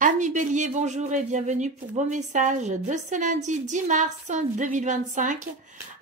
Amis Bélier, bonjour et bienvenue pour vos messages de ce lundi 10 mars 2025.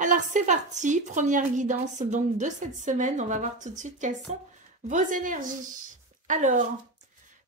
Alors c'est parti, première guidance donc de cette semaine. On va voir tout de suite quelles sont vos énergies. Alors,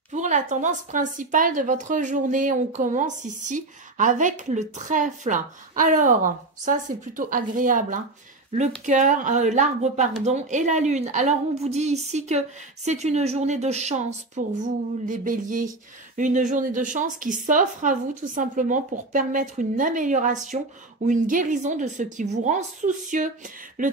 pour la tendance principale de votre journée, on commence ici avec le trèfle. Alors, ça c'est plutôt agréable, hein. Le cœur, l'arbre, pardon, et la lune. Alors, on vous dit ici que c'est une journée de chance pour vous, les béliers. Une journée de chance qui s'offre à vous tout simplement pour permettre une amélioration ou une guérison de ce qui vous rend soucieux. Le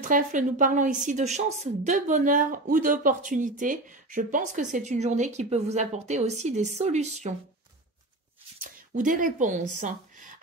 trèfle, nous parlons ici de chance, de bonheur ou d'opportunité. Je pense que c'est une journée qui peut vous apporter aussi des solutions ou des réponses.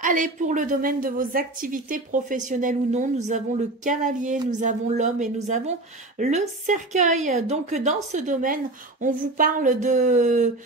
Allez, pour le domaine de vos activités professionnelles ou non, nous avons le cavalier, nous avons l'homme et nous avons le cercueil. Donc, dans ce domaine, on vous parle de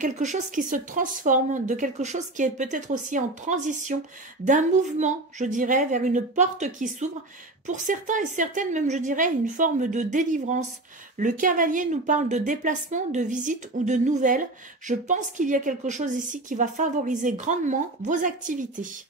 quelque chose qui se transforme, de quelque chose qui est peut-être aussi en transition, d'un mouvement, je dirais, vers une porte qui s'ouvre. Pour certains et certaines, même, je dirais, une forme de délivrance. Le cavalier nous parle de déplacement, de visite ou de nouvelles. Je pense qu'il y a quelque chose ici qui va favoriser grandement vos activités.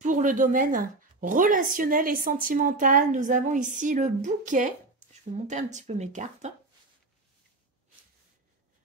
Pour le domaine relationnel et sentimental, nous avons ici le bouquet. Je vais monter un petit peu mes cartes.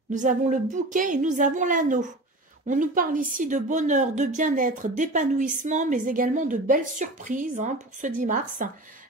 Nous avons le bouquet et nous avons l'anneau. On nous parle ici de bonheur, de bien-être, d'épanouissement, mais également de belles surprises pour ce 10 mars.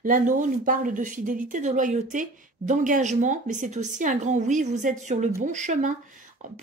L'anneau nous parle de fidélité, de loyauté, d'engagement, mais c'est aussi un grand oui, vous êtes sur le bon chemin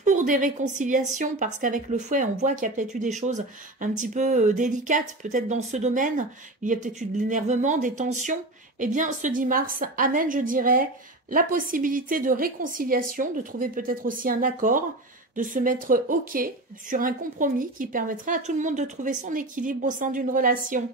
pour des réconciliations, parce qu'avec le fouet, on voit qu'il y a peut-être eu des choses un petit peu délicates, peut-être dans ce domaine, il y a peut-être eu de l'énervement, des tensions. Eh bien, ce 10 mars amène, je dirais, la possibilité de réconciliation, de trouver peut-être aussi un accord, de se mettre OK sur un compromis qui permettrait à tout le monde de trouver son équilibre au sein d'une relation.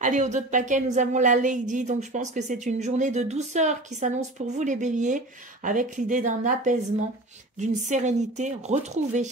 Allez, au dos de paquet, nous avons la Lady, donc je pense que c'est une journée de douceur qui s'annonce pour vous les béliers, avec l'idée d'un apaisement, d'une sérénité retrouvée.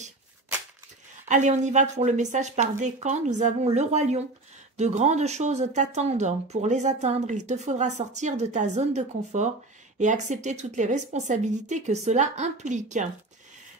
Allez, on y va pour le message par décan. Nous avons le roi lion. De grandes choses t'attendent. Pour les atteindre, il te faudra sortir de ta zone de confort et accepter toutes les responsabilités que cela implique.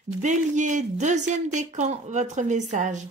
Bélier, deuxième décan, votre message.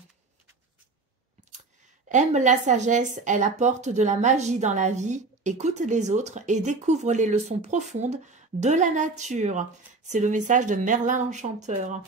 Aime la sagesse, elle apporte de la magie dans la vie. Écoute les autres et découvre les leçons profondes de la nature. C'est le message de Merlin l'Enchanteur.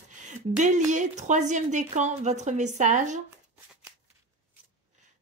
Bélier, troisième décan, votre message.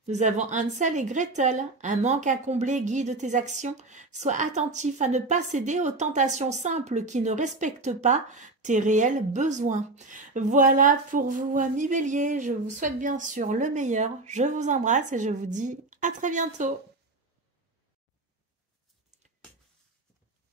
Nous avons Hansel et Gretel. Un manque à combler guide tes actions. Sois attentif à ne pas céder aux tentations simples qui ne respectent pas tes réels besoins. Voilà pour vous, amis Bélier. Je vous souhaite bien sûr le meilleur. Je vous embrasse et je vous dis à très bientôt.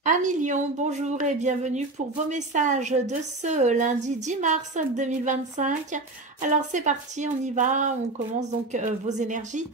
Amis Lion, bonjour et bienvenue pour vos messages de ce lundi 10 mars 2025. Alors c'est parti, on y va, on commence donc vos énergies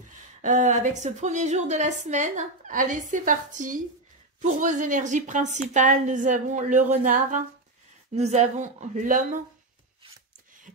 avec ce premier jour de la semaine. Allez, c'est parti. Pour vos énergies principales, nous avons le renard, nous avons l'homme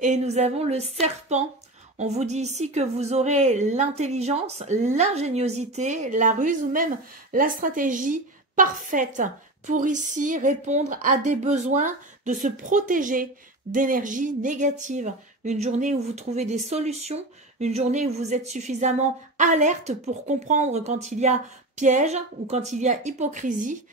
et nous avons le serpent. On vous dit ici que vous aurez l'intelligence, l'ingéniosité, la ruse ou même la stratégie parfaite pour ici répondre à des besoins de se protéger d'énergie négative. Une journée où vous trouvez des solutions, une journée où vous êtes suffisamment alerte pour comprendre quand il y a piège ou quand il y a hypocrisie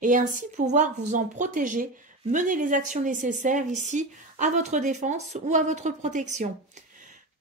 et ainsi pouvoir vous en protéger, mener les actions nécessaires ici à votre défense ou à votre protection.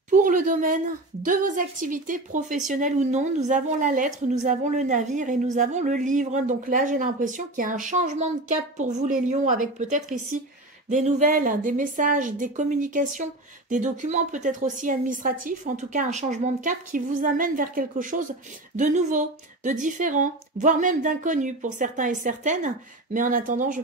Pour le domaine de vos activités professionnelles ou non, nous avons la lettre, nous avons le navire et nous avons le livre. Donc là, j'ai l'impression qu'il y a un changement de cap pour vous les lions avec peut-être ici des nouvelles, des messages, des communications, des documents peut-être aussi administratifs, en tout cas un changement de cap qui vous amène vers quelque chose de nouveau, de différent, voire même d'inconnu pour certains et certaines. Mais en attendant, je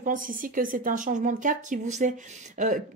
pense ici que c'est un changement de cap qui vous est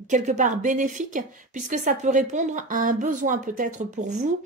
quelque part bénéfique, puisque ça peut répondre à un besoin peut-être pour vous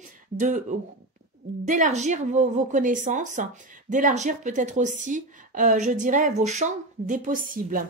d'élargir vos connaissances, d'élargir peut-être aussi, je dirais, vos champs des possibles.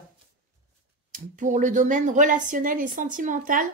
Pour le domaine relationnel et sentimental,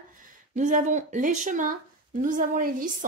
nous avons les chemins, nous avons les lys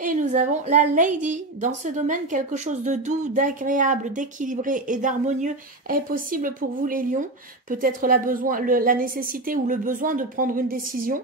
et nous avons la Lady. Dans ce domaine, quelque chose de doux, d'agréable, d'équilibré et d'harmonieux est possible pour vous les lions. Peut-être la nécessité ou le besoin de prendre une décision.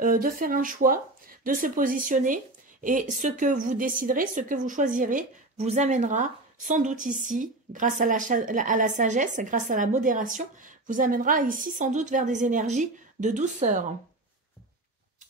de faire un choix, de se positionner. Et ce que vous déciderez, ce que vous choisirez, vous amènera sans doute ici, grâce à la sagesse, grâce à la modération, vous amènera ici sans doute vers des énergies de douceur.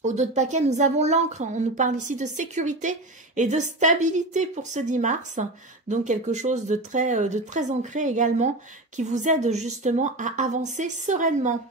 Au dos de paquet, nous avons l'encre. On nous parle ici de sécurité et de stabilité pour ce 10 mars. Donc quelque chose de très ancré également qui vous aide justement à avancer sereinement.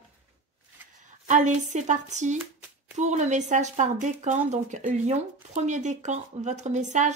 Allez, c'est parti pour le message par décan. Donc Lion, premier décan, votre message.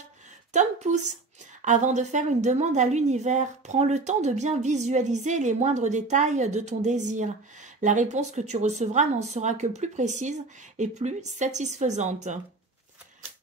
Tom Pouce. Avant de faire une demande à l'univers, prends le temps de bien visualiser les moindres détails de ton désir. La réponse que tu recevras n'en sera que plus précise et plus satisfaisante.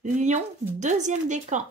Lion, deuxième décan.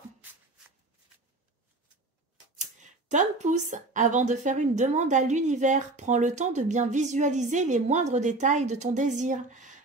Tom Pouce, avant de faire une demande à l'univers, prends le temps de bien visualiser les moindres détails de ton désir.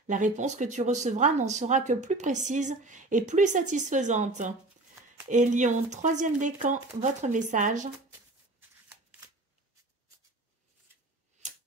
La réponse que tu recevras n'en sera que plus précise et plus satisfaisante. Et Lion, troisième décan, votre message.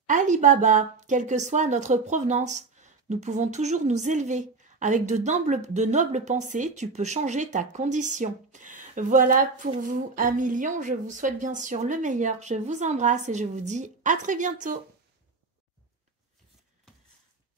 Ali Baba, quelle que soit notre provenance, nous pouvons toujours nous élever. Avec de nobles pensées, tu peux changer ta condition. Voilà pour vous, amis Lion. Je vous souhaite bien sûr le meilleur. Je vous embrasse et je vous dis à très bientôt.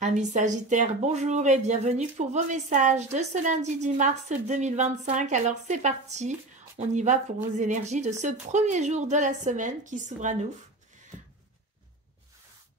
Amis Sagittaires, bonjour et bienvenue pour vos messages de ce lundi 10 mars 2025. Alors c'est parti, on y va pour vos énergies de ce premier jour de la semaine qui s'ouvre à nous.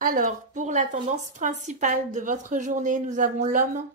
Alors, pour la tendance principale de votre journée, nous avons l'homme,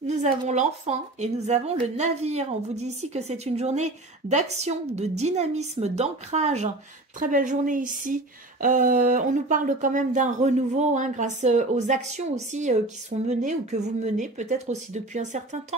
nous avons l'enfant et nous avons le navire. On vous dit ici que c'est une journée d'action, de dynamisme, d'ancrage. Très belle journée ici. On nous parle quand même d'un renouveau hein, grâce aux actions aussi qui sont menées ou que vous menez peut-être aussi depuis un certain temps.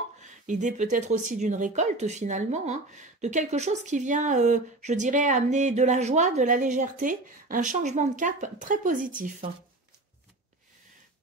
L'idée peut-être aussi d'une récolte finalement, hein, de quelque chose qui vient, je dirais, amener de la joie, de la légèreté, un changement de cap très positif.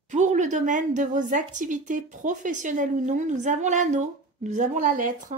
Pour le domaine de vos activités professionnelles ou non, nous avons l'anneau, nous avons la lettre.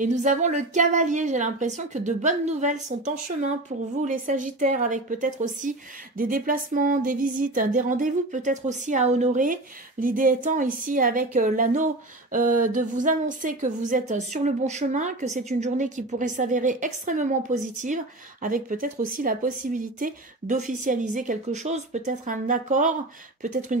Et nous avons le cavalier. J'ai l'impression que de bonnes nouvelles sont en chemin pour vous les Sagittaires, avec peut-être aussi des déplacements, des visites, des rendez-vous peut-être aussi à honorer. L'idée étant ici avec l'anneau de vous annoncer que vous êtes sur le bon chemin, que c'est une journée qui pourrait s'avérer extrêmement positive, avec peut-être aussi la possibilité d'officialiser quelque chose, peut-être un accord, peut-être une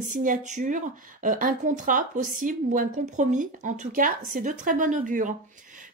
signature, un contrat possible ou un compromis. En tout cas, c'est de très bon augure.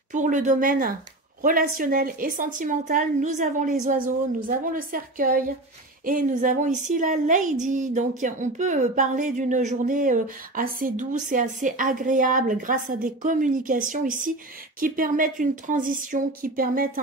Pour le domaine relationnel et sentimental, nous avons les oiseaux, nous avons le cercueil et nous avons ici la Lady. Donc on peut parler d'une journée assez douce et assez agréable grâce à des communications ici qui permettent une transition, qui permettent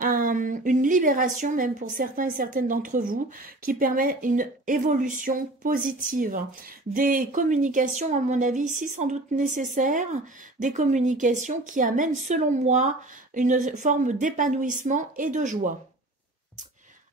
une libération même pour certains et certaines d'entre vous, qui permet une évolution positive. Des communications à mon avis ici sans doute nécessaires, des communications qui amènent selon moi une forme d'épanouissement et de joie.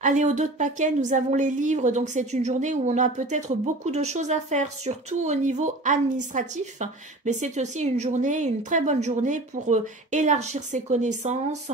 Allez, au dos de paquet, nous avons les livres, donc c'est une journée où on a peut-être beaucoup de choses à faire, surtout au niveau administratif, mais c'est aussi une journée, une très bonne journée pour élargir ses connaissances,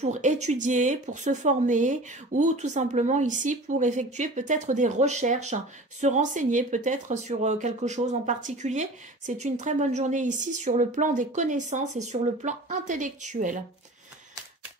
pour étudier, pour se former, ou tout simplement ici pour effectuer peut-être des recherches, se renseigner peut-être sur quelque chose en particulier. C'est une très bonne journée ici sur le plan des connaissances et sur le plan intellectuel.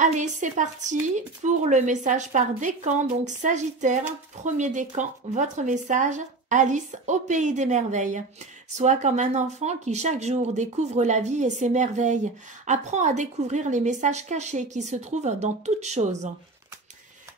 Allez, c'est parti pour le message par décan. Donc Sagittaire, premier décan, votre message, Alice au pays des merveilles. Sois comme un enfant qui chaque jour découvre la vie et ses merveilles. Apprends à découvrir les messages cachés qui se trouvent dans toute chose.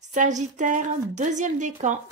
Sagittaire, deuxième décan.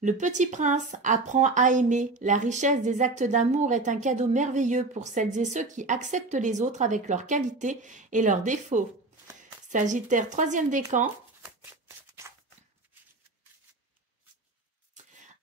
Le petit prince apprend à aimer. La richesse des actes d'amour est un cadeau merveilleux pour celles et ceux qui acceptent les autres avec leurs qualités et leurs défauts. Sagittaire, troisième décan.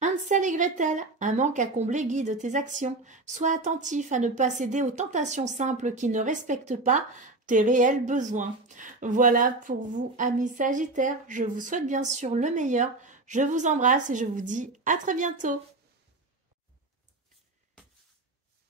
Hansel et Gretel, un manque à combler guide tes actions. Sois attentif à ne pas céder aux tentations simples qui ne respectent pas tes réels besoins. Voilà pour vous, amis Sagittaires. Je vous souhaite bien sûr le meilleur. Je vous embrasse et je vous dis à très bientôt.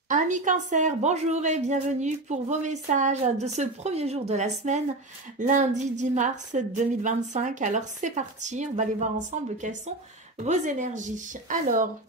Amis Cancer, bonjour et bienvenue pour vos messages de ce premier jour de la semaine, lundi 10 mars 2025. Alors c'est parti, on va aller voir ensemble quelles sont vos énergies. Alors,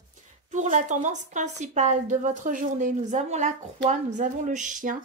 pour la tendance principale de votre journée, nous avons la croix, nous avons le chien.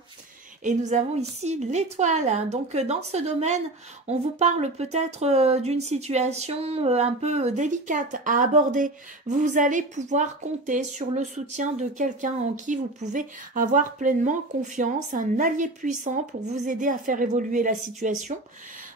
Et nous avons ici l'étoile. Donc dans ce domaine, on vous parle peut-être d'une situation un peu délicate à aborder. Vous allez pouvoir compter sur le soutien de quelqu'un en qui vous pouvez avoir pleinement confiance, un allié puissant pour vous aider à faire évoluer la situation.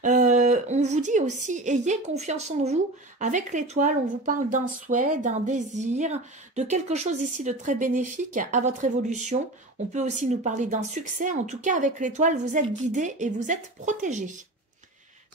On vous dit aussi, ayez confiance en vous. Avec l'étoile, on vous parle d'un souhait, d'un désir, de quelque chose ici de très bénéfique à votre évolution. On peut aussi nous parler d'un succès. En tout cas, avec l'étoile, vous êtes guidé et vous êtes protégé.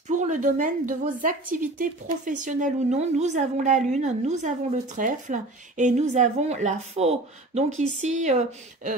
Pour le domaine de vos activités professionnelles ou non, nous avons la lune, nous avons le trèfle et nous avons la faux. Donc ici,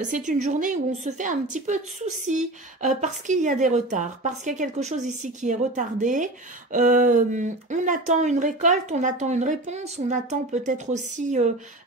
c'est une journée où on se fait un petit peu de soucis parce qu'il y a des retards, parce qu'il y a quelque chose ici qui est retardé. On attend une récolte, on attend une réponse, on attend peut-être aussi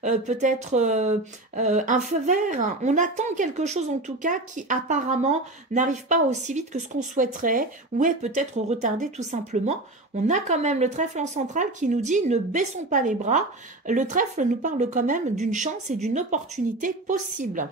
un feu vert. On attend quelque chose en tout cas qui apparemment n'arrive pas aussi vite que ce qu'on souhaiterait ou est peut-être retardé tout simplement. On a quand même le trèfle en centrale qui nous dit ne baissons pas les bras. Le trèfle nous parle quand même d'une chance et d'une opportunité possible.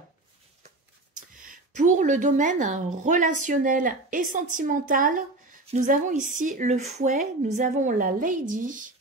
Pour le domaine relationnel et sentimental, nous avons ici le fouet, nous avons la lady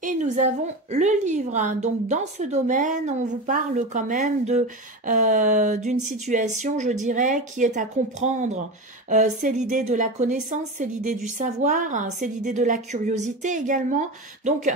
et nous avons le livre. Donc dans ce domaine, on vous parle quand même d'une situation, je dirais, qui est à comprendre. C'est l'idée de la connaissance, c'est l'idée du savoir, c'est l'idée de la curiosité également. Donc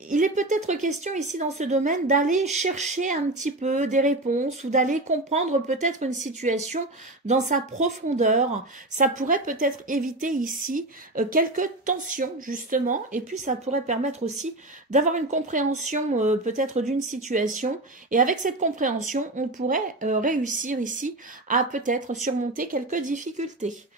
il est peut-être question ici dans ce domaine d'aller chercher un petit peu des réponses ou d'aller comprendre peut-être une situation dans sa profondeur. Ça pourrait peut-être éviter ici quelques tensions justement, et puis ça pourrait permettre aussi d'avoir une compréhension peut-être d'une situation, et avec cette compréhension on pourrait réussir ici à peut-être surmonter quelques difficultés.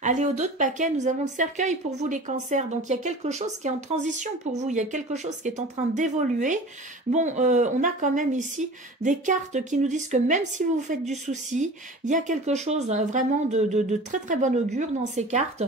Allez, au dos de paquet, nous avons le cercueil pour vous les cancers, donc il y a quelque chose qui est en transition pour vous, il y a quelque chose qui est en train d'évoluer. Bon, on a quand même ici des cartes qui nous disent que même si vous vous faites du souci, il y a quelque chose vraiment de très très bon augure dans ces cartes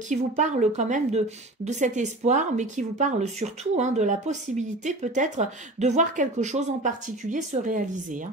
qui vous parle quand même de cet espoir, mais qui vous parle surtout de la possibilité peut-être de voir quelque chose en particulier se réaliser.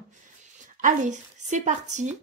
Allez, c'est parti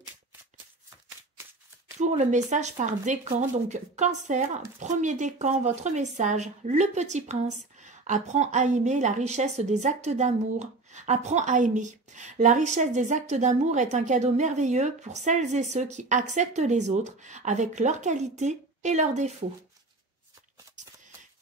pour le message par décan. Donc cancer, premier décan, votre message, le petit prince. Apprends à aimer la richesse des actes d'amour. Apprends à aimer. La richesse des actes d'amour est un cadeau merveilleux pour celles et ceux qui acceptent les autres avec leurs qualités et leurs défauts.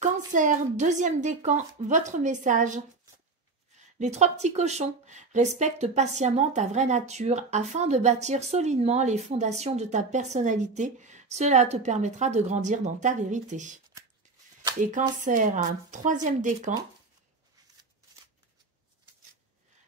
Cancer, deuxième décan, votre message. Les trois petits cochons, respecte patiemment ta vraie nature afin de bâtir solidement les fondations de ta personnalité. Cela te permettra de grandir dans ta vérité. Et Cancer, un troisième décan.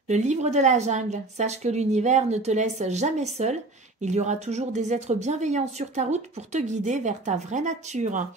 Le livre de la jungle, sache que l'univers ne te laisse jamais seul. Il y aura toujours des êtres bienveillants sur ta route pour te guider vers ta vraie nature.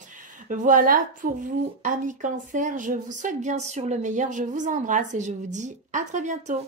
Voilà pour vous, amis Cancer. Je vous souhaite bien sûr le meilleur. Je vous embrasse et je vous dis à très bientôt.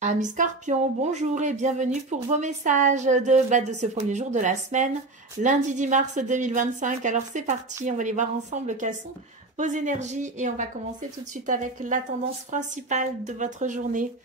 Amis Scorpions, bonjour et bienvenue pour vos messages de ce premier jour de la semaine, lundi 10 mars 2025. Alors c'est parti, on va aller voir ensemble quelles sont vos énergies et on va commencer tout de suite avec la tendance principale de votre journée.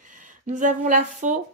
Nous avons la faux,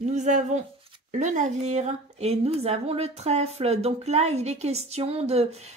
nous avons le navire et nous avons le trèfle. Donc là, il est question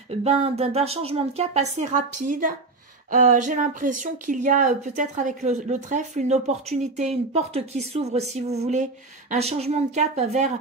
d'un changement de cap assez rapide. J'ai l'impression qu'il y a peut-être avec le trèfle une opportunité, une porte qui s'ouvre si vous voulez, un changement de cap vers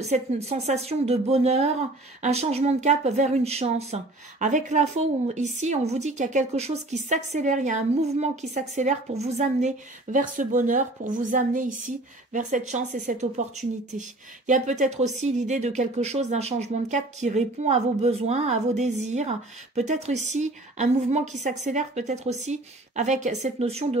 cette sensation de bonheur, un changement de cap vers une chance. Avec la faux, ici, on vous dit qu'il y a quelque chose qui s'accélère, il y a un mouvement qui s'accélère pour vous amener vers ce bonheur, pour vous amener ici vers cette chance et cette opportunité. Il y a peut-être aussi l'idée de quelque chose, d'un changement de cap qui répond à vos besoins, à vos désirs. Peut-être ici un mouvement qui s'accélère, peut-être aussi avec cette notion de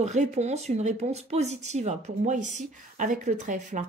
réponse, une réponse positive pour moi ici avec le trèfle.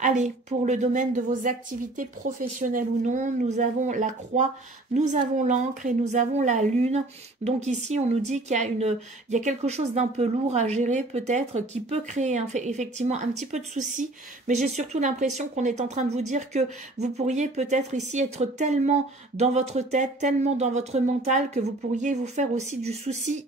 Allez, pour le domaine de vos activités professionnelles ou non. Nous avons la croix, nous avons l'encre et nous avons la lune. Donc ici, on nous dit qu'il y a il y a quelque chose d'un peu lourd à gérer peut-être, qui peut créer effectivement un petit peu de soucis. Mais j'ai surtout l'impression qu'on est en train de vous dire que vous pourriez peut-être ici être tellement dans votre tête, tellement dans votre mental que vous pourriez vous faire aussi du souci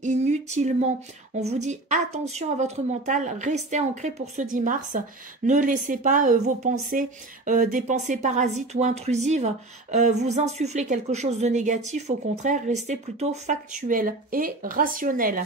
inutilement. On vous dit attention à votre mental, restez ancré pour ce 10 mars. Ne laissez pas vos pensées, des pensées parasites ou intrusives, vous insuffler quelque chose de négatif. Au contraire, restez plutôt factuel et rationnel.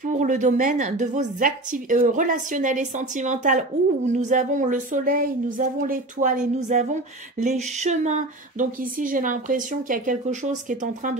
Pour le domaine de vos activités relationnelles et sentimentales, où nous avons le soleil, nous avons l'étoile et nous avons les chemins. Donc ici, j'ai l'impression qu'il y a quelque chose qui est en train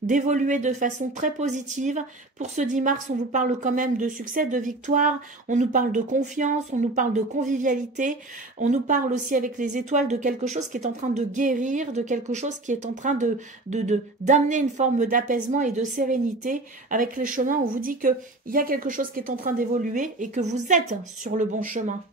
d'évoluer de façon très positive. Pour ce 10 mars, on vous parle quand même de succès, de victoire, on nous parle de confiance, on nous parle de convivialité, on nous parle aussi avec les étoiles de quelque chose qui est en train de guérir, de quelque chose qui est en train d'amener une forme d'apaisement et de sérénité. Avec les chemins, on vous dit que il y a quelque chose qui est en train d'évoluer et que vous êtes sur le bon chemin.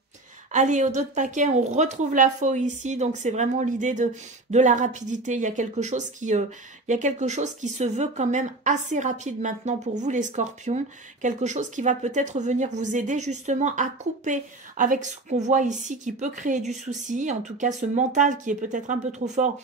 Allez, au dos de paquet, on retrouve la faux ici. Donc, c'est vraiment l'idée de la rapidité. Il y a quelque chose qui se veut quand même assez rapide maintenant pour vous, les scorpions. Quelque chose qui va peut-être venir vous aider justement à couper avec ce qu'on voit ici qui peut créer du souci. En tout cas, ce mental qui est peut-être un peu trop fort,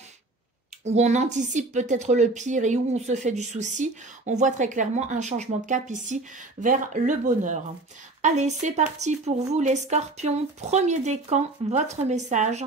où on anticipe peut-être le pire et où on se fait du souci. On voit très clairement un changement de cap ici vers le bonheur. Allez, c'est parti pour vous les scorpions. Premier décan, votre message.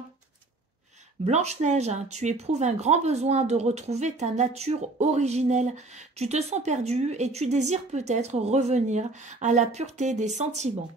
Blanche-Neige, tu éprouves un grand besoin de retrouver ta nature originelle. Tu te sens perdu et tu désires peut-être revenir à la pureté des sentiments.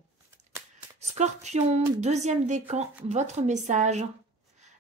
Scorpion, deuxième décan, votre message.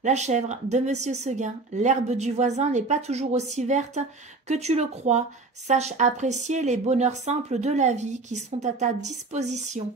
La chèvre de Monsieur Seguin, l'herbe du voisin n'est pas toujours aussi verte que tu le crois. Sache apprécier les bonheurs simples de la vie qui sont à ta disposition.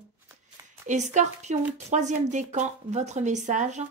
Et Scorpion, troisième décan, votre message.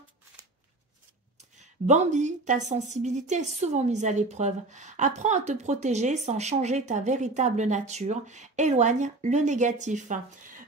Bambi, ta sensibilité est souvent mise à l'épreuve. Apprends à te protéger sans changer ta véritable nature. Éloigne le négatif.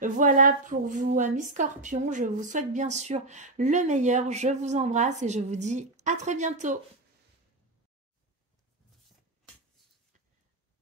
Voilà pour vous, amis scorpions. Je vous souhaite bien sûr le meilleur. Je vous embrasse et je vous dis à très bientôt.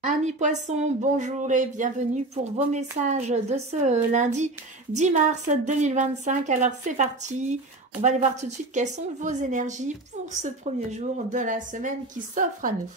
Amis poissons, bonjour et bienvenue pour vos messages de ce lundi 10 mars 2025. Alors c'est parti, on va aller voir tout de suite quelles sont vos énergies pour ce premier jour de la semaine qui s'offre à nous.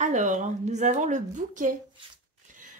Alors, nous avons le bouquet.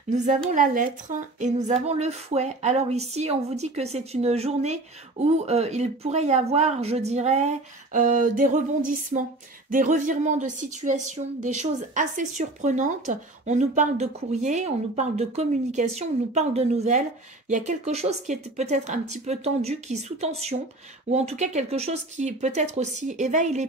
Nous avons la lettre et nous avons le fouet. Alors ici, on vous dit que c'est une journée où il pourrait y avoir, je dirais, des rebondissements, des revirements de situation, des choses assez surprenantes. On nous parle de courrier, on nous parle de communication, on nous parle de nouvelles. Il y a quelque chose qui est peut-être un petit peu tendu, qui est sous tension, ou en tout cas quelque chose qui peut-être aussi éveille les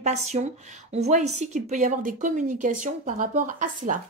passions. On voit ici qu'il peut y avoir des communications par rapport à cela.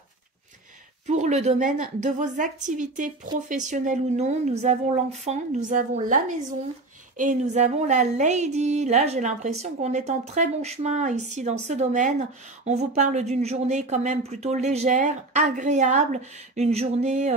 Pour le domaine de vos activités professionnelles ou non, nous avons l'enfant, nous avons la maison et nous avons la lady. Là, j'ai l'impression qu'on est en très bon chemin ici dans ce domaine. On vous parle d'une journée quand même plutôt légère, agréable, une journée,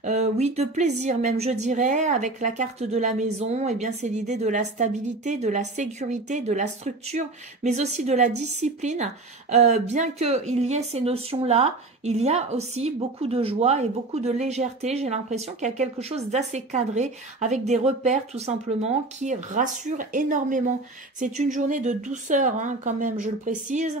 oui, de plaisir même, je dirais, avec la carte de la maison. Eh bien, c'est l'idée de la stabilité, de la sécurité, de la structure, mais aussi de la discipline. Bien qu'il y ait ces notions-là, il y a aussi beaucoup de joie et beaucoup de légèreté. J'ai l'impression qu'il y a quelque chose d'assez cadré avec des repères tout simplement qui rassurent énormément. C'est une journée de douceur hein, quand même, je le précise.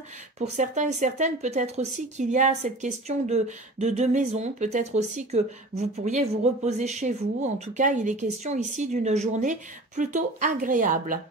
Pour certains et certaines, peut-être aussi qu'il y a cette question de maison. Peut-être aussi que vous pourriez vous reposer chez vous. En tout cas, il est question ici d'une journée plutôt agréable.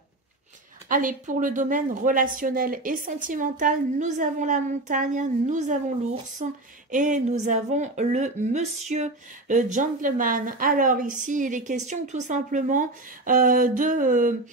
Allez, pour le domaine relationnel et sentimental, nous avons la montagne, nous avons l'ours et nous avons le monsieur, le gentleman. Alors ici, il est question tout simplement de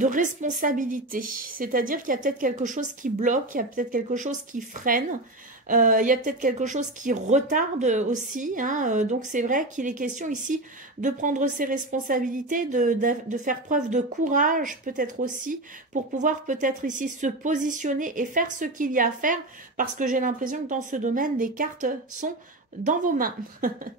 responsabilité. C'est-à-dire qu'il y a peut-être quelque chose qui bloque, il y a peut-être quelque chose qui freine. Il y a peut-être quelque chose qui retarde aussi, hein, donc c'est vrai qu'il est question ici de prendre ses responsabilités, de faire preuve de courage peut-être aussi, pour pouvoir peut-être ici se positionner et faire ce qu'il y a à faire, parce que j'ai l'impression que dans ce domaine, les cartes sont dans vos mains.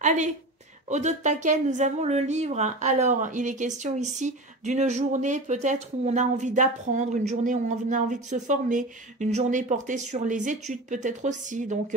Allez, au dos de paquet, nous avons le livre. Alors, il est question ici d'une journée peut-être où on a envie d'apprendre, une journée où on a envie de se former, une journée portée sur les études peut-être aussi, donc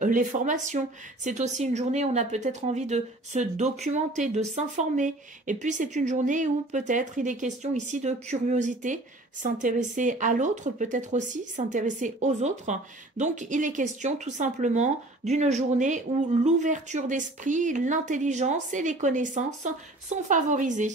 les formations. C'est aussi une journée où on a peut-être envie de se documenter, de s'informer. Et puis c'est une journée où peut-être il est question ici de curiosité, s'intéresser à l'autre, peut-être aussi s'intéresser aux autres. Donc il est question tout simplement d'une journée où l'ouverture d'esprit, l'intelligence et les connaissances sont favorisées.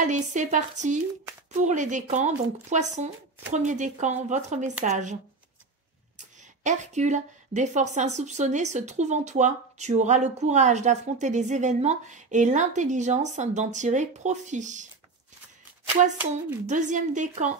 Allez, c'est parti pour les décans. Donc Poisson, premier décan, votre message. Hercule, des forces insoupçonnées se trouvent en toi. Tu auras le courage d'affronter les événements et l'intelligence d'en tirer profit. Poisson, deuxième décan.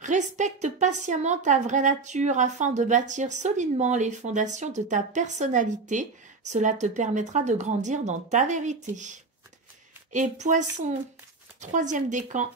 Respecte patiemment ta vraie nature afin de bâtir solidement les fondations de ta personnalité. Cela te permettra de grandir dans ta vérité. Et Poisson, troisième décan.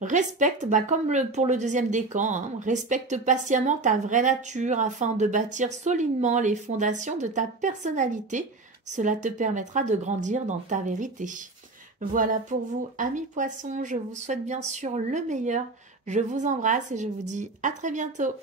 Respecte, comme pour le deuxième décan, respecte patiemment ta vraie nature afin de bâtir solidement les fondations de ta personnalité. Cela te permettra de grandir dans ta vérité. Voilà pour vous, amis poissons. Je vous souhaite bien sûr le meilleur. Je vous embrasse et je vous dis à très bientôt.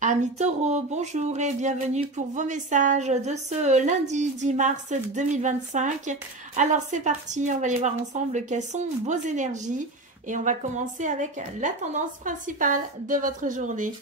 Amis taureaux, bonjour et bienvenue pour vos messages de ce lundi 10 mars 2025. Alors c'est parti, on va aller voir ensemble quelles sont vos énergies. Et on va commencer avec la tendance principale de votre journée.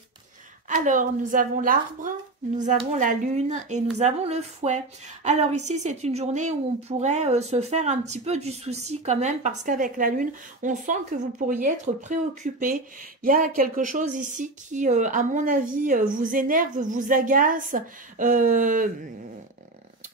Alors, nous avons l'arbre, nous avons la lune et nous avons le fouet. Alors ici, c'est une journée où on pourrait se faire un petit peu du souci quand même parce qu'avec la lune, on sent que vous pourriez être préoccupé. Il y a quelque chose ici qui, à mon avis, vous énerve, vous agace,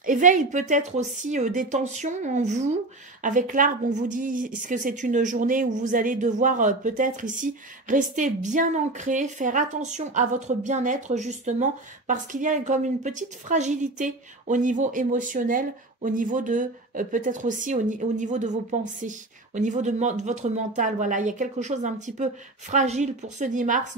éveille peut-être aussi des tensions en vous. Avec l'arbre, on vous dit que c'est une journée où vous allez devoir peut-être ici rester bien ancré, faire attention à votre bien-être justement parce qu'il y a comme une petite fragilité au niveau émotionnel, au niveau de peut-être aussi au niveau de vos pensées, au niveau de votre mental. Voilà, il y a quelque chose d'un petit peu fragile pour ce 10 mars.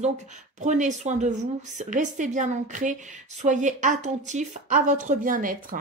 Donc, prenez soin de vous, restez bien ancré, soyez attentifs à votre bien-être.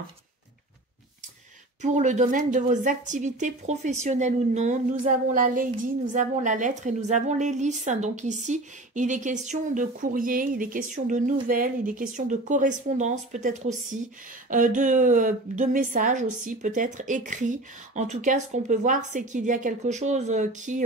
Pour le domaine de vos activités professionnelles ou non, nous avons la Lady, nous avons la lettre et nous avons l'hélice. Donc ici, il est question de courrier, il est question de nouvelles, il est question de correspondance peut-être aussi, de messages aussi peut-être écrits. En tout cas, ce qu'on peut voir, c'est qu'il y a quelque chose qui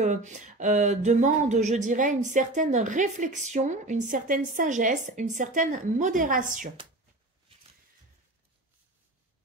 demande, je dirais, une certaine réflexion, une certaine sagesse, une certaine modération.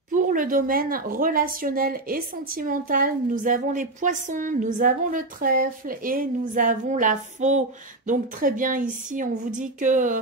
Pour le domaine relationnel et sentimental, nous avons les poissons, nous avons le trèfle et nous avons la faux. Donc très bien ici, on vous dit que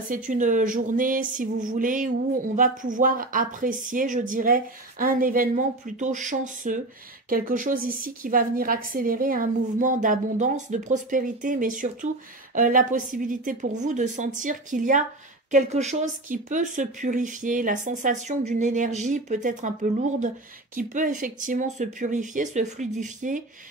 c'est une journée, si vous voulez, où on va pouvoir apprécier, je dirais, un événement plutôt chanceux. Quelque chose ici qui va venir accélérer un mouvement d'abondance, de prospérité, mais surtout la possibilité pour vous de sentir qu'il y a quelque chose qui peut se purifier, la sensation d'une énergie peut-être un peu lourde, qui peut effectivement se purifier, se fluidifier.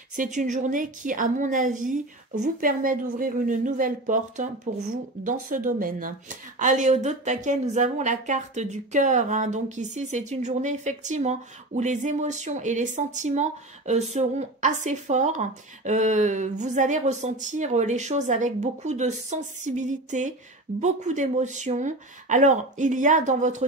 C'est une journée qui, à mon avis, vous permet d'ouvrir une nouvelle porte pour vous dans ce domaine. Allez, au dos de taquet, nous avons la carte du cœur. Donc ici, c'est une journée effectivement où les émotions et les sentiments seront assez forts. Vous allez ressentir les choses avec beaucoup de sensibilité, beaucoup d'émotions. Alors, il y a dans votre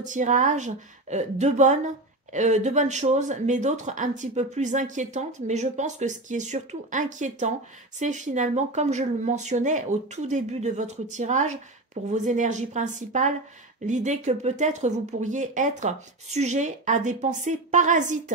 tirage de bonnes choses, mais d'autres un petit peu plus inquiétantes. Mais je pense que ce qui est surtout inquiétant, c'est finalement, comme je le mentionnais au tout début de votre tirage, pour vos énergies principales, l'idée que peut-être vous pourriez être sujet à des pensées parasites.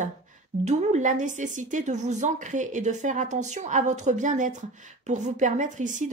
D'où la nécessité de vous ancrer et de faire attention à votre bien-être pour vous permettre ici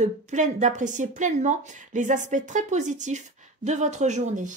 d'apprécier pleinement les aspects très positifs de votre journée.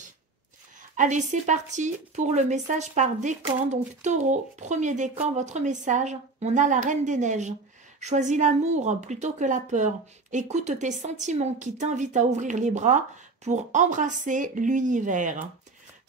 Allez, c'est parti pour le message par décan. Donc taureau, premier décan, votre message. On a la reine des neiges. Choisis l'amour plutôt que la peur. Écoute tes sentiments qui t'invitent à ouvrir les bras pour embrasser l'univers.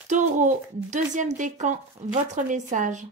Taureau, deuxième décan, votre message.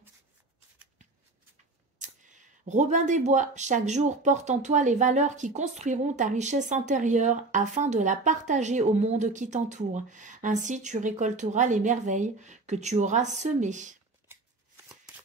Robin des Bois, chaque jour porte en toi les valeurs qui construiront ta richesse intérieure afin de la partager au monde qui t'entoure. Ainsi tu récolteras les merveilles que tu auras semées.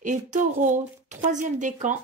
Et Taureau, troisième décan.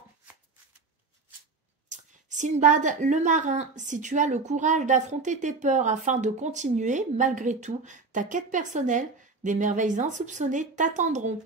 Sinbad, le marin, si tu as le courage d'affronter tes peurs afin de continuer, malgré tout, ta quête personnelle, des merveilles insoupçonnées t'attendront.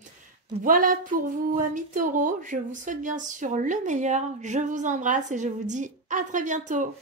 Voilà pour vous, amis taureaux. Je vous souhaite bien sûr le meilleur. Je vous embrasse et je vous dis à très bientôt.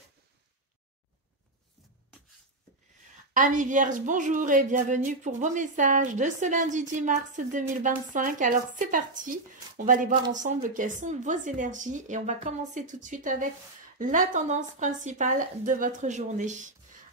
Amis vierges, bonjour et bienvenue pour vos messages de ce lundi 10 mars 2025. Alors c'est parti, on va aller voir ensemble quelles sont vos énergies et on va commencer tout de suite avec la tendance principale de votre journée.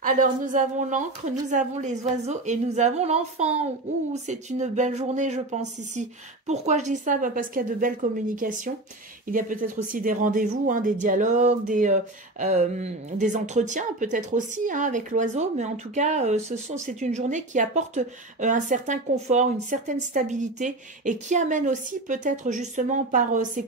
Alors nous avons l'encre, nous avons les oiseaux et nous avons l'enfant. Ouh, c'est une belle journée je pense ici. Pourquoi je dis ça? Parce qu'il y a de belles communications. Il y a peut-être aussi des rendez-vous, des dialogues, des entretiens peut-être aussi avec l'oiseau. Mais en tout cas, c'est une journée qui apporte un certain confort, une certaine stabilité et qui amène aussi peut-être justement par ces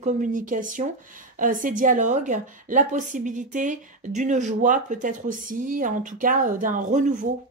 communications, ces dialogues, la possibilité d'une joie peut-être aussi, en tout cas d'un renouveau.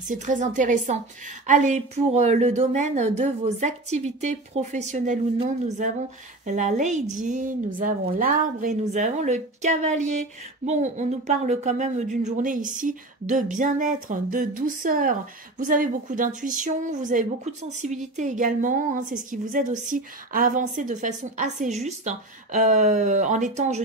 C'est très intéressant. Allez, pour le domaine de vos activités professionnelles ou non, nous avons la Lady, nous avons l'arbre et nous avons le cavalier. Bon, on nous parle quand même d'une journée ici de bien-être, de douceur. Vous avez beaucoup d'intuition, vous avez beaucoup de sensibilité également. C'est ce qui vous aide aussi à avancer de façon assez juste, en étant, je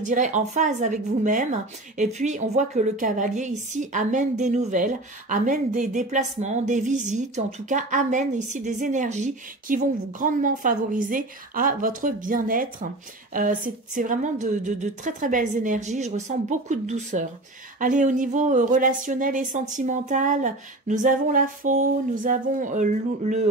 dirais, en phase avec vous-même. Et puis, on voit que le cavalier ici amène des nouvelles, amène des déplacements, des visites, en tout cas amène ici des énergies qui vont vous grandement favoriser à votre bien-être. C'est vraiment de très très belles énergies, je ressens beaucoup de douceur. Allez, au niveau relationnel et sentimental, nous avons la faux, nous avons le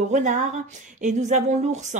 renard et nous avons l'ours.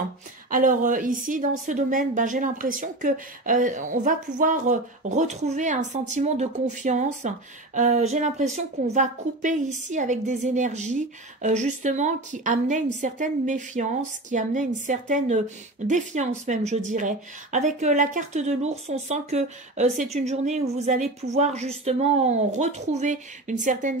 Alors ici, dans ce domaine, j'ai l'impression que on va pouvoir retrouver un sentiment de confiance. J'ai l'impression qu'on va couper ici avec des énergies justement qui amenaient une certaine méfiance, qui amenaient une certaine défiance même, je dirais. Avec la carte de l'ours, on sent que c'est une journée où vous allez pouvoir justement retrouver une certaine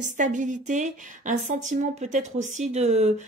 stabilité, un sentiment peut-être aussi de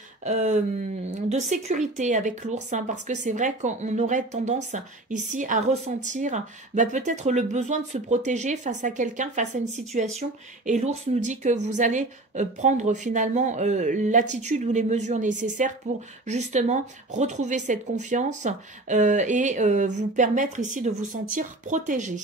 sécurité avec l'ours, parce que c'est vrai qu'on aurait tendance ici à ressentir peut-être le besoin de se protéger face à quelqu'un, face à une situation, et l'ours nous dit que vous allez prendre finalement l'attitude ou les mesures nécessaires pour justement retrouver cette confiance et vous permettre ici de vous sentir protégé.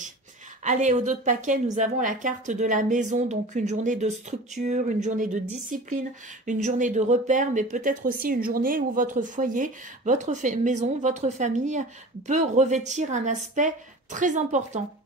Allez, au dos de paquet, nous avons la carte de la maison, donc une journée de structure, une journée de discipline, une journée de repère, mais peut-être aussi une journée où votre foyer, votre maison, votre famille peut revêtir un aspect très important.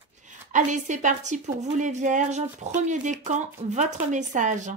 Allez, c'est parti pour vous les vierges. Premier décan, votre message.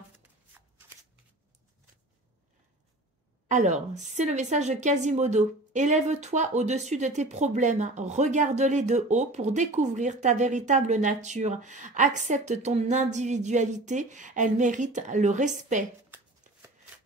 Alors, c'est le message de Quasimodo. Élève-toi au-dessus de tes problèmes, regarde-les de haut pour découvrir ta véritable nature. Accepte ton individualité, elle mérite le respect.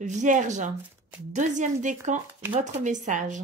Vierge, deuxième décan, votre message.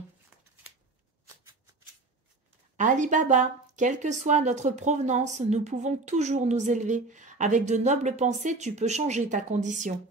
Ali Baba, quelle que soit notre provenance, nous pouvons toujours nous élever. Avec de nobles pensées, tu peux changer ta condition.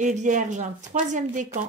Et Vierge, troisième décan.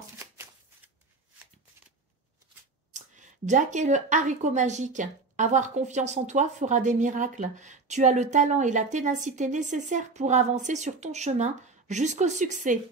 Jack est le haricot magique. Avoir confiance en toi fera des miracles. Tu as le talent et la ténacité nécessaires pour avancer sur ton chemin jusqu'au succès.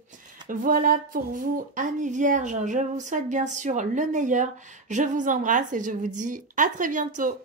Voilà pour vous, amis vierges. Je vous souhaite bien sûr le meilleur. Je vous embrasse et je vous dis à très bientôt.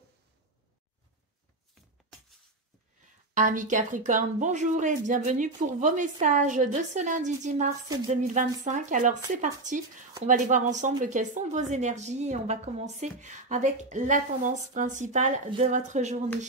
Amis Capricorne, bonjour et bienvenue pour vos messages de ce lundi 10 mars 2025. Alors c'est parti, on va aller voir ensemble quelles sont vos énergies et on va commencer avec la tendance principale de votre journée.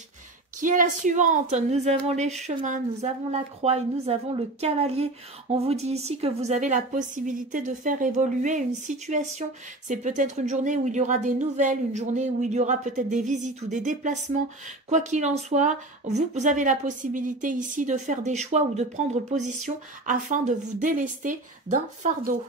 Qui est la suivante? Nous avons les chemins, nous avons la croix et nous avons le cavalier. On vous dit ici que vous avez la possibilité de faire évoluer une situation. C'est peut-être une journée où il y aura des nouvelles, une journée où il y aura peut-être des visites ou des déplacements. Quoi qu'il en soit, vous avez la possibilité ici de faire des choix ou de prendre position afin de vous délester d'un fardeau.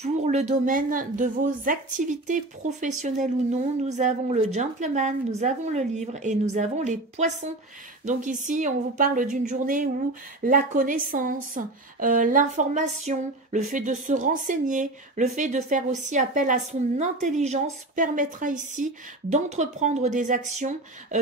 Pour le domaine de vos activités professionnelles ou non, nous avons le gentleman, nous avons le livre et nous avons les poissons. Donc ici, on vous parle d'une journée où la connaissance, l'information, le fait de se renseigner, le fait de faire aussi appel à son intelligence permettra ici d'entreprendre des actions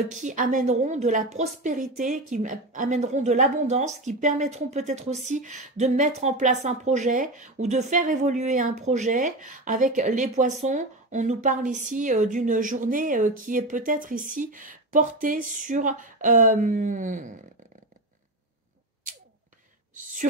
qui amèneront de la prospérité, qui amèneront de l'abondance, qui permettront peut-être aussi de mettre en place un projet ou de faire évoluer un projet. Avec les poissons, on nous parle ici d'une journée qui est peut-être ici portée sur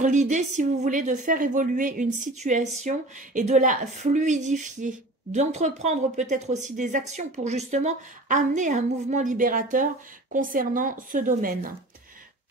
l'idée, si vous voulez, de faire évoluer une situation et de la fluidifier, d'entreprendre peut-être aussi des actions pour justement amener un mouvement libérateur concernant ce domaine.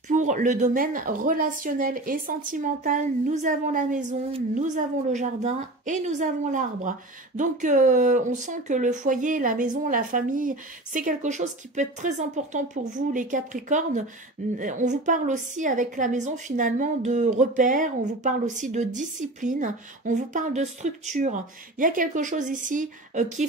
Pour le domaine relationnel et sentimental, nous avons la maison, nous avons le jardin et nous avons l'arbre. Donc, on sent que le foyer, la maison, la famille, c'est quelque chose qui peut être très important pour vous, les Capricornes. On vous parle aussi avec la maison finalement de repères, on vous parle aussi de discipline, on vous parle de structure. Il y a quelque chose ici qui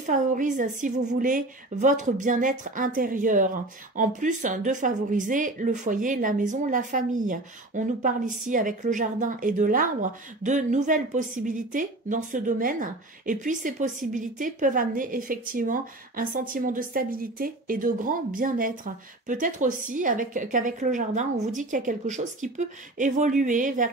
favorise, si vous voulez, votre bien-être intérieur. En plus de favoriser le foyer, la maison, la famille. On nous parle ici avec le jardin et de l'arbre de nouvelles possibilités dans ce domaine et puis ces possibilités peuvent amener effectivement un sentiment de stabilité et de grand bien-être. Peut-être aussi qu'avec le jardin, on vous dit qu'il y a quelque chose qui peut évoluer vers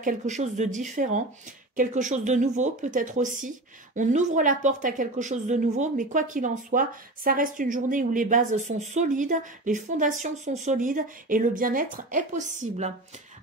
quelque chose de différent, quelque chose de nouveau peut-être aussi. On ouvre la porte à quelque chose de nouveau, mais quoi qu'il en soit, ça reste une journée où les bases sont solides, les fondations sont solides et le bien-être est possible.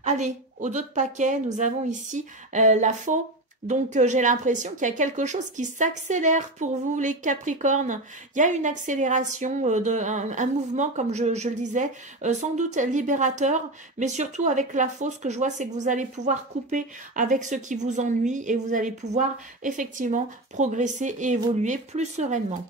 Allez, au dos de paquet, nous avons ici la faux. Donc, j'ai l'impression qu'il y a quelque chose qui s'accélère pour vous, les Capricornes. Il y a une accélération, un mouvement, comme je le disais, sans doute libérateur, mais surtout avec la fausse, ce que je vois, c'est que vous allez pouvoir couper avec ce qui vous ennuie et vous allez pouvoir effectivement progresser et évoluer plus sereinement.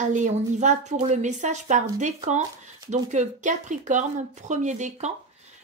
Allez, on y va pour le message par décan. Donc, Capricorne, premier décan,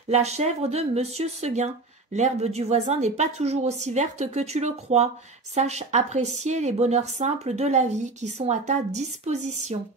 la chèvre de Monsieur Seguin. L'herbe du voisin n'est pas toujours aussi verte que tu le crois. Sache apprécier les bonheurs simples de la vie qui sont à ta disposition.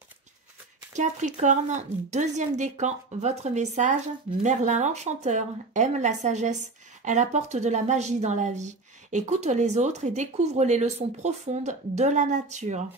Capricorne, deuxième décan, votre message. Merlin l'enchanteur aime la sagesse. Elle apporte de la magie dans la vie. Écoute les autres et découvre les leçons profondes de la nature.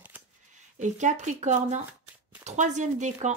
Et Capricorne, troisième décan.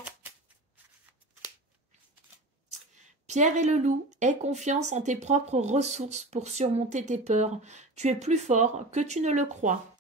Pierre et le loup, aie confiance en tes propres ressources pour surmonter tes peurs. Tu es plus fort que tu ne le crois.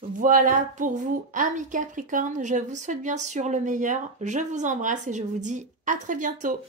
Voilà pour vous, amis Capricorne. Je vous souhaite bien sûr le meilleur. Je vous embrasse et je vous dis à très bientôt.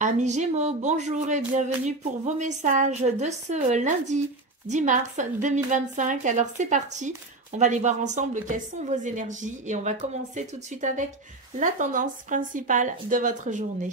Amis Gémeaux, bonjour et bienvenue pour vos messages de ce lundi 10 mars 2025. Alors c'est parti. On va aller voir ensemble quelles sont vos énergies et on va commencer tout de suite avec la tendance principale de votre journée.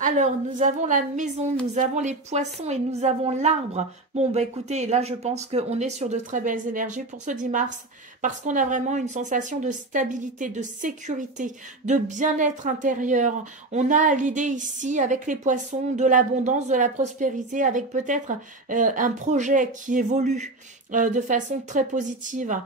Alors, nous avons la maison, nous avons les poissons et nous avons l'arbre. Bon, bah écoutez, là, je pense qu'on est sur de très belles énergies pour ce 10 mars parce qu'on a vraiment une sensation de stabilité, de sécurité, de bien-être intérieur. On a l'idée ici, avec les poissons, de l'abondance, de la prospérité, avec peut-être un projet qui évolue de façon très positive.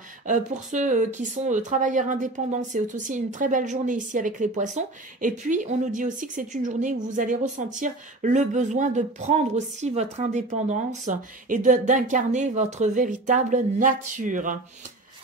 Pour ceux qui sont travailleurs indépendants, c'est aussi une très belle journée ici avec les poissons. Et puis, on nous dit aussi que c'est une journée où vous allez ressentir le besoin de prendre aussi votre indépendance et d'incarner votre véritable nature.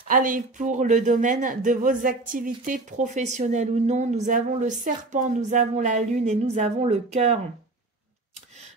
Allez, pour le domaine de vos activités professionnelles ou non, nous avons le serpent, nous avons la lune et nous avons le cœur.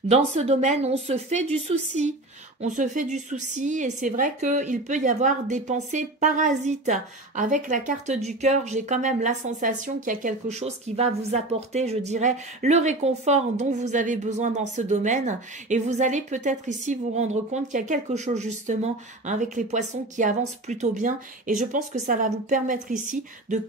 Dans ce domaine, on se fait du souci. On se fait du souci et c'est vrai qu'il peut y avoir des pensées parasites. Avec la carte du cœur, j'ai quand même la sensation qu'il y a quelque chose qui va vous apporter, je dirais, le réconfort dont vous avez besoin dans ce domaine. Et vous allez peut-être ici vous rendre compte qu'il y a quelque chose justement avec les poissons qui avance plutôt bien. Et je pense que ça va vous permettre ici de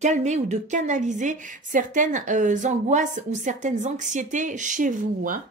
calmer ou de canaliser certaines angoisses ou certaines anxiétés chez vous, hein.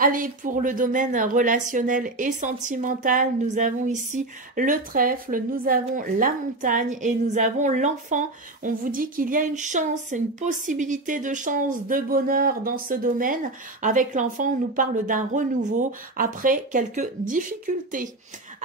Allez, pour le domaine relationnel et sentimental, nous avons ici le trèfle, nous avons la montagne et nous avons l'enfant. On vous dit qu'il y a une chance, une possibilité de chance, de bonheur dans ce domaine. Avec l'enfant, on nous parle d'un renouveau après quelques difficultés.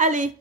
Allez,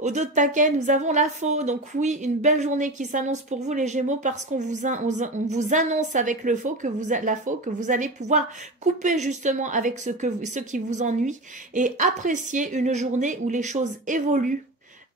au dos de paquet, nous avons la faux. Donc oui, une belle journée qui s'annonce pour vous les Gémeaux parce qu'on vous annonce avec le faux la faux que vous allez pouvoir couper justement avec ce qui vous ennuie et apprécier une journée où les choses évoluent.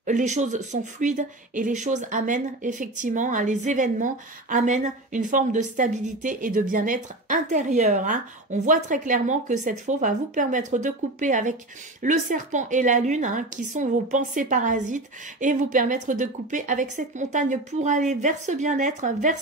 Les choses sont fluides et les choses amènent effectivement, les événements amènent une forme de stabilité et de bien-être intérieur. On voit très clairement que cette faux va vous permettre de couper avec le serpent et la lune, qui sont vos pensées parasites, et vous permettre de couper avec cette montagne pour aller vers ce bien-être, vers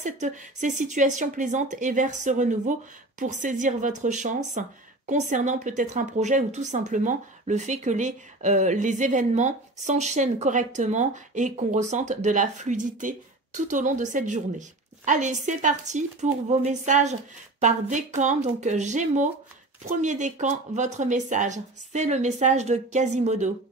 ces situations plaisantes et vers ce renouveau pour saisir votre chance concernant peut-être un projet ou tout simplement le fait que les événements s'enchaînent correctement et qu'on ressente de la fluidité tout au long de cette journée. Allez, c'est parti pour vos messages par décan. Donc Gémeaux, premier décan, votre message, c'est le message de Quasimodo.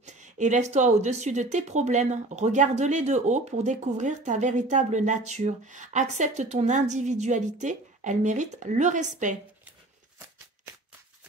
Élève-toi au-dessus de tes problèmes, regarde-les de haut pour découvrir ta véritable nature. Accepte ton individualité, elle mérite le respect.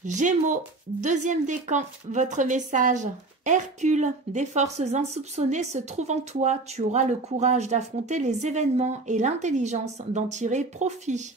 Gémeaux, deuxième décan, votre message. Hercule, des forces insoupçonnées se trouvent en toi. Tu auras le courage d'affronter les événements et l'intelligence d'en tirer profit.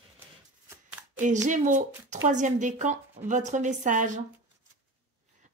Et Gémeaux, troisième décan, votre message.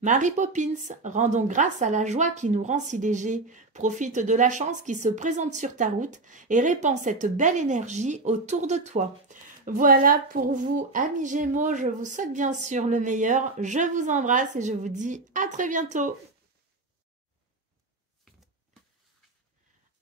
Mary Poppins, rendons grâce à la joie qui nous rend si légers. Profite de la chance qui se présente sur ta route et répands cette belle énergie autour de toi. Voilà pour vous, amis Gémeaux, je vous souhaite bien sûr le meilleur. Je vous embrasse et je vous dis à très bientôt.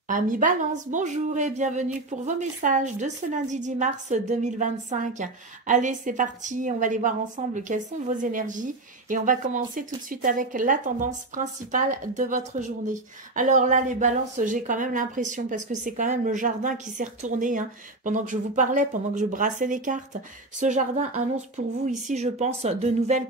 Amis Balance, bonjour et bienvenue pour vos messages de ce lundi 10 mars 2025. Allez, c'est parti, on va aller voir ensemble quelles sont vos énergies et on va commencer tout de suite avec la tendance principale de votre journée. Alors là, les Balances, j'ai quand même l'impression, parce que c'est quand même le jardin qui s'est retourné pendant que je vous parlais, pendant que je brassais les cartes. Ce jardin annonce pour vous ici, je pense, de nouvelles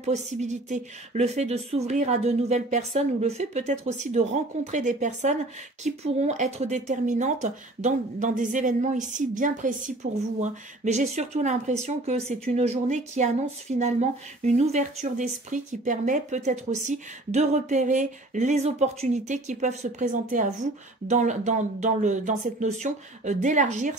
possibilités. Le fait de s'ouvrir à de nouvelles personnes ou le fait peut-être aussi de rencontrer des personnes qui pourront être déterminante dans des événements ici bien précis pour vous. Mais j'ai surtout l'impression que c'est une journée qui annonce finalement une ouverture d'esprit qui permet peut-être aussi de repérer les opportunités qui peuvent se présenter à vous dans cette notion d'élargir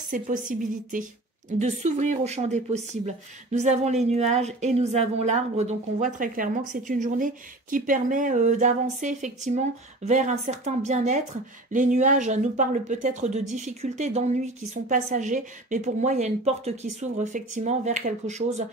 ses possibilités, de s'ouvrir au champ des possibles. Nous avons les nuages et nous avons l'arbre, donc on voit très clairement que c'est une journée qui permet d'avancer effectivement vers un certain bien-être. Les nuages nous parlent peut-être de difficultés, d'ennuis qui sont passagers, mais pour moi il y a une porte qui s'ouvre effectivement vers quelque chose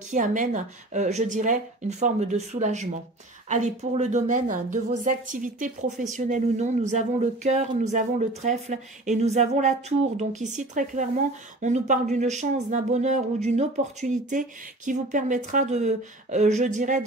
qui amène, je dirais, une forme de soulagement. Allez, pour le domaine de vos activités professionnelles ou non, nous avons le cœur, nous avons le trèfle et nous avons la tour. Donc ici, très clairement, on nous parle d'une chance, d'un bonheur ou d'une opportunité qui vous permettra de, je dirais,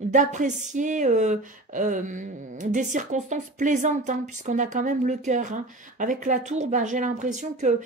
d'apprécier des circonstances plaisantes, puisqu'on a quand même le cœur. Avec la tour, j'ai l'impression que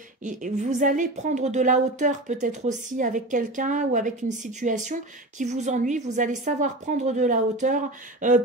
vous allez prendre de la hauteur peut-être aussi avec quelqu'un ou avec une situation qui vous ennuie. Vous allez savoir prendre de la hauteur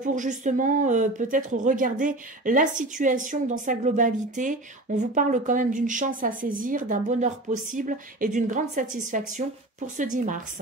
pour justement peut-être regarder la situation dans sa globalité. On vous parle quand même d'une chance à saisir, d'un bonheur possible et d'une grande satisfaction pour ce 10 mars.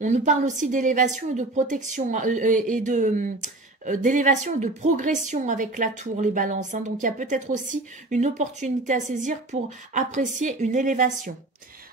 On nous parle aussi d'élévation et de protection et d'élévation et de progression avec la tour, les Balances. Donc il y a peut-être aussi une opportunité à saisir pour apprécier une élévation.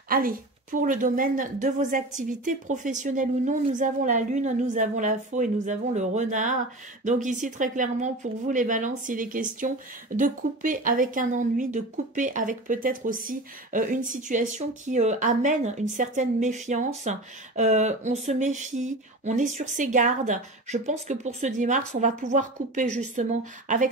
Allez, pour le domaine de vos activités professionnelles ou non, nous avons la lune, nous avons la faux et nous avons le renard. Donc ici, très clairement, pour vous les Balances, il est question de couper avec un ennui, de couper avec peut-être aussi une situation qui amène une certaine méfiance. On se méfie, on est sur ses gardes. Je pense que pour ce 10 mars, on va pouvoir couper justement avec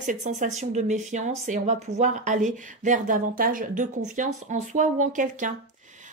cette sensation de méfiance et on va pouvoir aller vers davantage de confiance en soi ou en quelqu'un.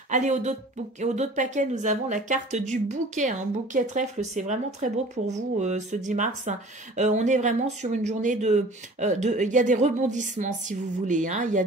Allez, au dos de paquet, nous avons la carte du bouquet. Un bouquet trèfle, c'est vraiment très beau pour vous ce 10 mars. On est vraiment sur une journée il y a des rebondissements, si vous voulez. Hein. Il y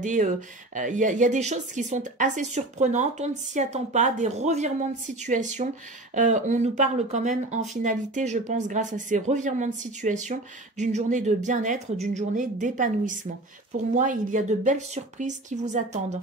a des choses qui sont assez surprenantes. On ne s'y attend pas. Des revirements de situation. On nous parle quand même en finalité, je pense, grâce à ces revirements de situation, d'une journée de bien-être, d'une journée d'épanouissement. Pour moi, il y a de belles surprises qui vous attendent.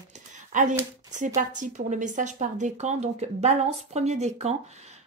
Allez, c'est parti pour le message par décan. Donc, Balance, premier décan.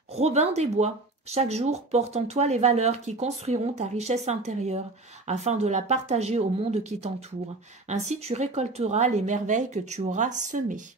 Robin des Bois. Chaque jour, porte en toi les valeurs qui construiront ta richesse intérieure, afin de la partager au monde qui t'entoure. Ainsi, tu récolteras les merveilles que tu auras semées.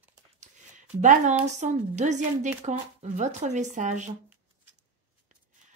Balance, deuxième décan, votre message.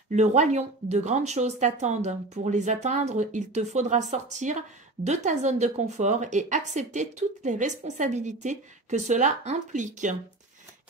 Le roi lion, de grandes choses t'attendent. Pour les atteindre, il te faudra sortir de ta zone de confort et accepter toutes les responsabilités que cela implique.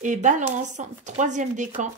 Et Balance, troisième décan.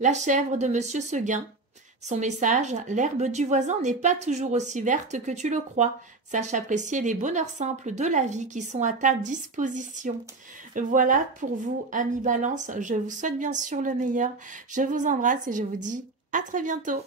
La chèvre de Monsieur Seguin. Son message, l'herbe du voisin n'est pas toujours aussi verte que tu le crois. Sache apprécier les bonheurs simples de la vie qui sont à ta disposition. Voilà pour vous, amis Balance. Je vous souhaite bien sûr le meilleur. Je vous embrasse et je vous dis à très bientôt.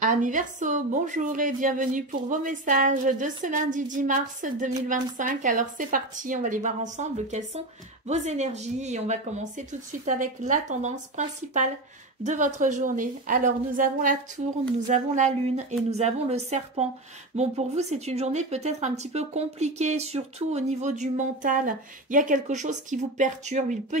Amis Verseau, bonjour et bienvenue pour vos messages de ce lundi 10 mars 2025. Alors c'est parti, on va aller voir ensemble quelles sont vos énergies et on va commencer tout de suite avec la tendance principale de votre journée. Alors nous avons la tour, nous avons la lune et nous avons le serpent. Bon, pour vous c'est une journée peut-être un petit peu compliquée, surtout au niveau du mental. Il y a quelque chose qui vous perturbe, il peut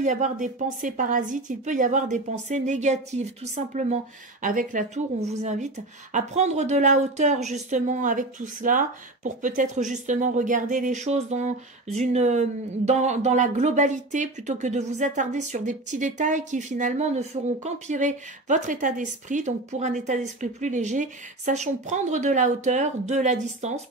y avoir des pensées parasites, il peut y avoir des pensées négatives tout simplement. Avec la tour, on vous invite à prendre de la hauteur justement avec tout cela pour peut-être justement regarder les choses dans la globalité plutôt que de vous attarder sur des petits détails qui finalement ne feront qu'empirer votre état d'esprit. Donc pour un état d'esprit plus léger, sachons prendre de la hauteur, de la distance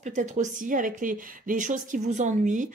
peut-être aussi avec les choses qui vous ennuient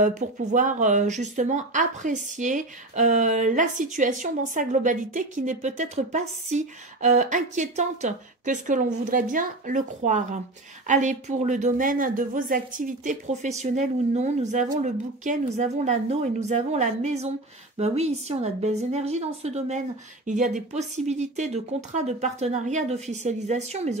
pour pouvoir justement apprécier la situation dans sa globalité qui n'est peut-être pas si inquiétante que ce que l'on voudrait bien le croire. Allez, pour le domaine de vos activités professionnelles ou non, nous avons le bouquet, nous avons l'anneau et nous avons la maison. Ben oui, ici on a de belles énergies dans ce domaine. Il y a des possibilités de contrats, de partenariat, d'officialisation, mais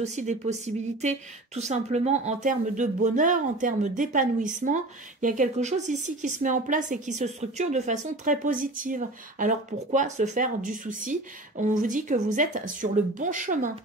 aussi des possibilités tout simplement en termes de bonheur, en termes d'épanouissement. Il y a quelque chose ici qui se met en place et qui se structure de façon très positive. Alors pourquoi se faire du souci? On vous dit que vous êtes sur le bon chemin.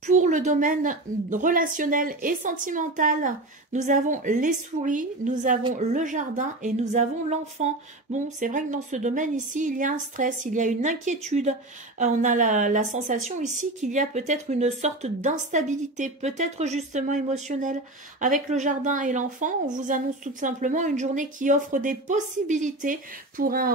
Pour le domaine relationnel et sentimental, nous avons les souris, nous avons le jardin et nous avons l'enfant. Bon, c'est vrai que dans ce domaine ici, il y a un stress, il y a une inquiétude. On a la sensation ici qu'il y a peut-être une sorte d'instabilité, peut-être justement émotionnelle. Avec le jardin et l'enfant, on vous annonce tout simplement une journée qui offre des possibilités pour un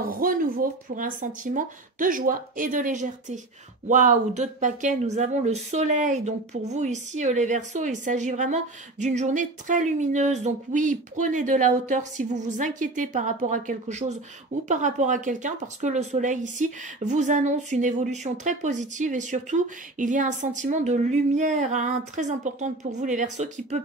renouveau, pour un sentiment de joie et de légèreté. Waouh, d'autres paquets, nous avons le soleil. Donc pour vous ici, les Verseaux, il s'agit vraiment d'une journée très lumineuse. Donc oui, prenez de la hauteur si vous vous inquiétez par rapport à quelque chose ou par rapport à quelqu'un, parce que le soleil ici vous annonce une évolution très positive et surtout, il y a un sentiment de lumière très importante pour vous les Verseaux qui peut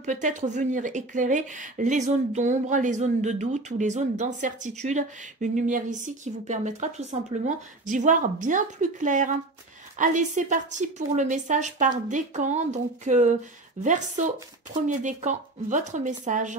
peut-être venir éclairer les zones d'ombre, les zones de doute ou les zones d'incertitude. Une lumière ici qui vous permettra tout simplement d'y voir bien plus clair. Allez, c'est parti pour le message par décan. Donc, Verseau, premier décan, votre message.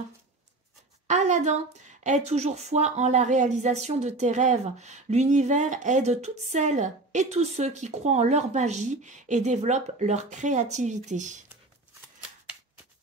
Aladdin, aie toujours foi en la réalisation de tes rêves. L'univers aide toutes celles et tous ceux qui croient en leur magie et développent leur créativité.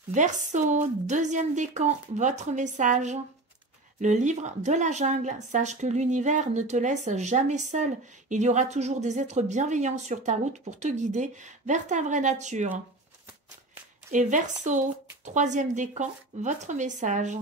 Verseau, deuxième décan, votre message. Le livre de la jungle, sache que l'univers ne te laisse jamais seul. Il y aura toujours des êtres bienveillants sur ta route pour te guider vers ta vraie nature. Et Verseau, troisième décan, votre message.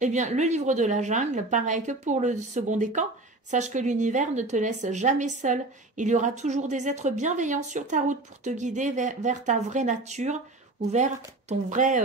Eh bien, le livre de la jungle, pareil que pour le second décan, sache que l'univers ne te laisse jamais seul. Il y aura toujours des êtres bienveillants sur ta route pour te guider vers ta vraie nature ou vers ton vrai...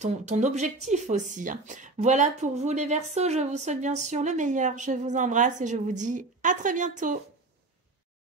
Ton objectif aussi. Voilà pour vous les Verseaux, je vous souhaite bien sûr le meilleur. Je vous embrasse et je vous dis à très bientôt.